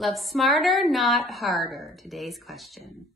Love smarter, not harder. Today's question.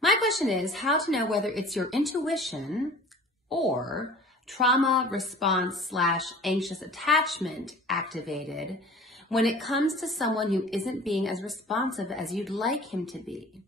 My question is how to know whether it's your intuition or trauma response / anxious attachment activated when it comes to someone who isn't being as responsive as you'd like him to be.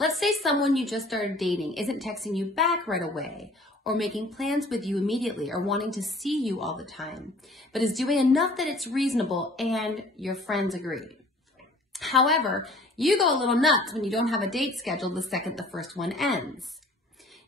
Let's say someone you just started dating isn't texting you back right away or making plans with you immediately or wanting to see you all the time, but is doing enough that it's reasonable and your friends agree. However, you go a little nuts when you don't have a date scheduled the second the first one ends.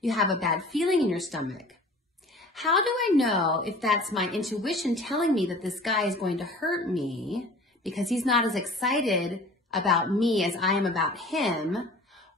You have a bad feeling in your stomach. How do I know if that's my intuition telling me that this guy is going to hurt me because he's not as excited about me as I am about him,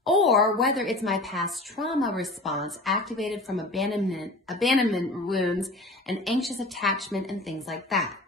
or whether it's my past trauma response activated from abandonment wounds and anxious attachment and things like that?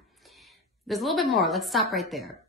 There's a little bit more. Let's stop right there.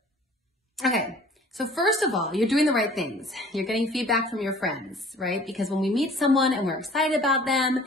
Okay. So first of all, you're doing the right things. You're getting feedback from your friends, right? Because when we meet someone and we're excited about them,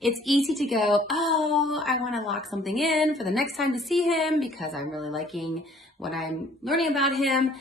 it's easy to go, oh, I want to lock something in for the next time to see him because I'm really liking what I'm learning about him.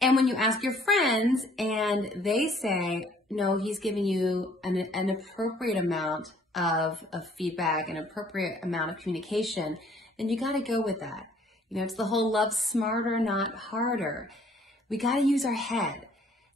And when you ask your friends and they say, no, he's giving you an appropriate amount of feedback, an appropriate amount of communication, then you got to go with that. You know, it's the whole love smarter, not harder. We got to use our head,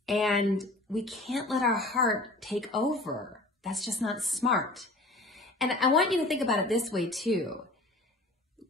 and we can't let our heart take over. That's just not smart. And I want you to think about it this way too.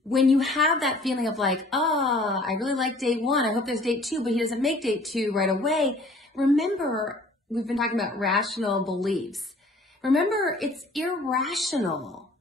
When you have that feeling of like, oh, I really like date one, I hope there's date two, but he doesn't make date two right away. Remember, we've been talking about rational beliefs. Remember, it's irrational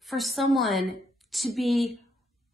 for someone to be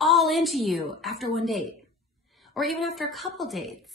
all into you after one date, or even after a couple dates.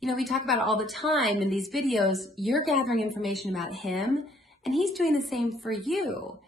You know, we talk about it all the time in these videos. You're gathering information about him, and he's doing the same for you.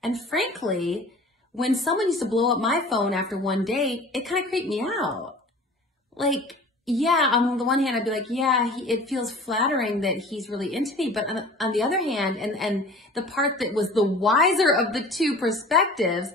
And frankly, when someone used to blow up my phone after one date, it kind of creeped me out. Like, yeah, on the one hand, I'd be like, yeah, it feels flattering that he's really into me. But on the other hand, and the part that was the wiser of the two perspectives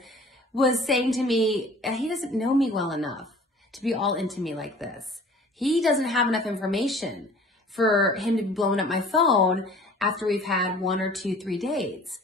was saying to me, he doesn't know me well enough to be all into me like this. He doesn't have enough information for him to be blowing up my phone after we've had 1 or 2, 3 dates.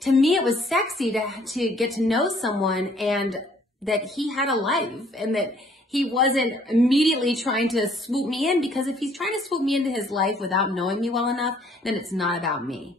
To me, it was sexy to get to know someone and that he had a life and that he wasn't immediately trying to swoop me in, because if he's trying to swoop me into his life without knowing me well enough, then it's not about me.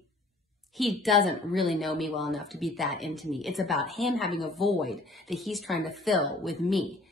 He doesn't really know me well enough to be that into me. It's about him having a void that he's trying to fill with me.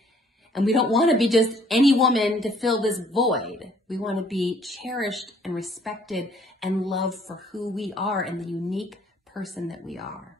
And we don't want to be just any woman to fill this void. We want to be cherished and respected and loved for who we are and the unique person that we are.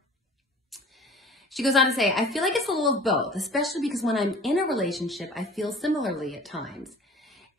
She goes on to say, I feel like it's a little of both, especially because when I'm in a relationship, I feel similarly at times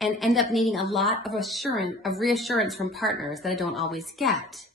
and end up needing a lot of reassurance from partners that I don't always get.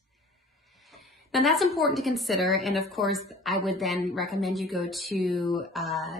Now that's important to consider. And of course, I would then recommend you go to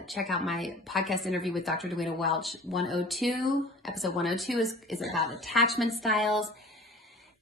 check out my podcast interview with Dr. Dwayna Welch. 102, episode 102 is about attachment styles.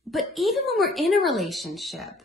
But even when we're in a relationship,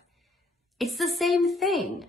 it's the same thing.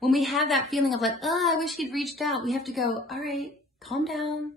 When we have that feeling of like, oh, I wish he'd reached out, we have to go, all right, calm down.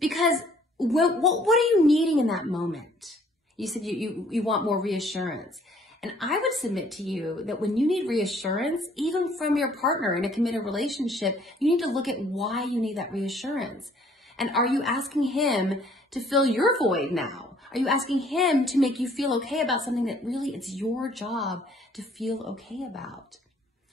Because what are you needing in that moment? You said you want more reassurance. And I would submit to you that when you need reassurance, even from your partner in a committed relationship, you need to look at why you need that reassurance. And are you asking him to fill your void now? Are you asking him to make you feel okay about something that really it's your job to feel okay about?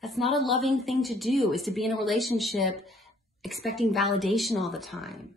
That's not a loving thing to do, is to be in a relationship expecting validation all the time.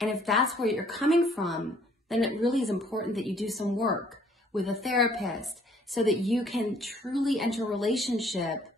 And if that's where you're coming from, then it really is important that you do some work with a therapist so that you can truly enter a relationship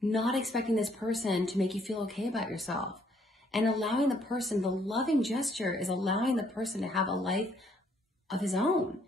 not expecting this person to make you feel okay about yourself, and allowing the person, the loving gesture is allowing the person to have a life of his own.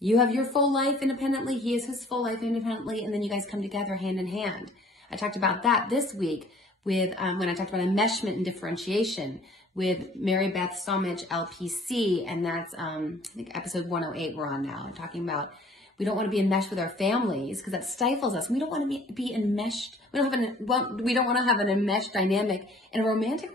You have your full life independently, he has his full life independently, and then you guys come together hand in hand. I talked about that this week with when I talked about enmeshment and differentiation with Mary Beth Somich, LPC, and that's I think episode 108 we're on now. I'm talking about we don't want to be enmeshed with our families because that stifles us. We don't want to be enmeshed. We don't want to have an enmeshed dynamic in a romantic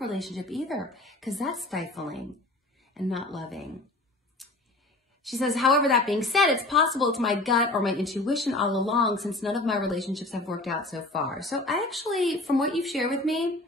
relationship either, because that's stifling. and not loving. She says, however, that being said, it's possible it's my gut or my intuition all along, since none of my relationships have worked out so far. So I actually, from what you've shared with me,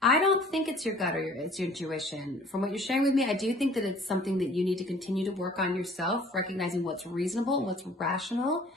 I don't think it's your gut or it's your intuition. From what you're sharing with me, I do think that it's something that you need to continue to work on yourself, recognizing what's reasonable and what's rational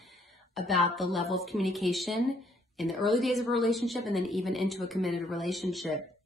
about the level of communication in the early days of a relationship and then even into a committed relationship.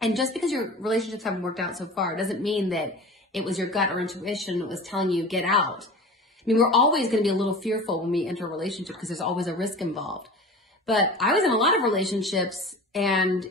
And just because your relationships haven't worked out so far doesn't mean that it was your gut or intuition that was telling you, get out. I mean, we're always going to be a little fearful when we enter a relationship because there's always a risk involved. But I was in a lot of relationships, and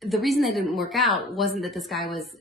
the reason they didn't work out wasn't that this guy was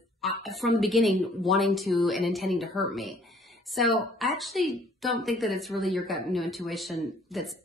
from the beginning wanting to and intending to hurt me. So I actually don't think that it's really your gut and your intuition that's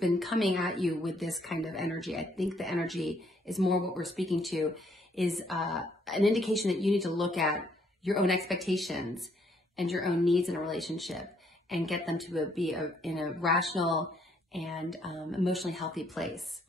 been coming at you with this kind of energy. I think the energy is more what we're speaking to is an indication that you need to look at your own expectations and your own needs in a relationship and get them to be in a rational and emotionally healthy place.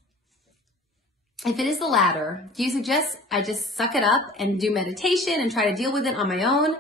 If it is the latter, do you suggest I just suck it up and do meditation and try to deal with it on my own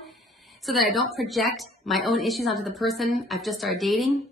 so that I don't project my own issues onto the person I've just started dating?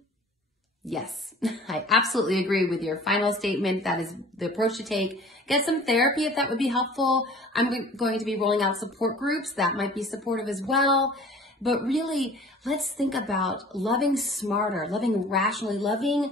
Yes, I absolutely agree with your final statement. That is the approach to take. Get some therapy if that would be helpful. I'm going to be rolling out support groups. That might be supportive as well. But really, let's think about loving smarter, loving rationally, loving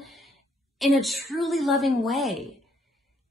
in a truly loving way,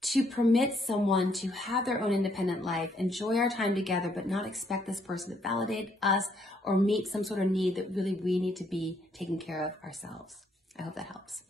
to permit someone to have their own independent life, enjoy our time together, but not expect this person to validate us or meet some sort of need that really we need to be taking care of ourselves. I hope that helps.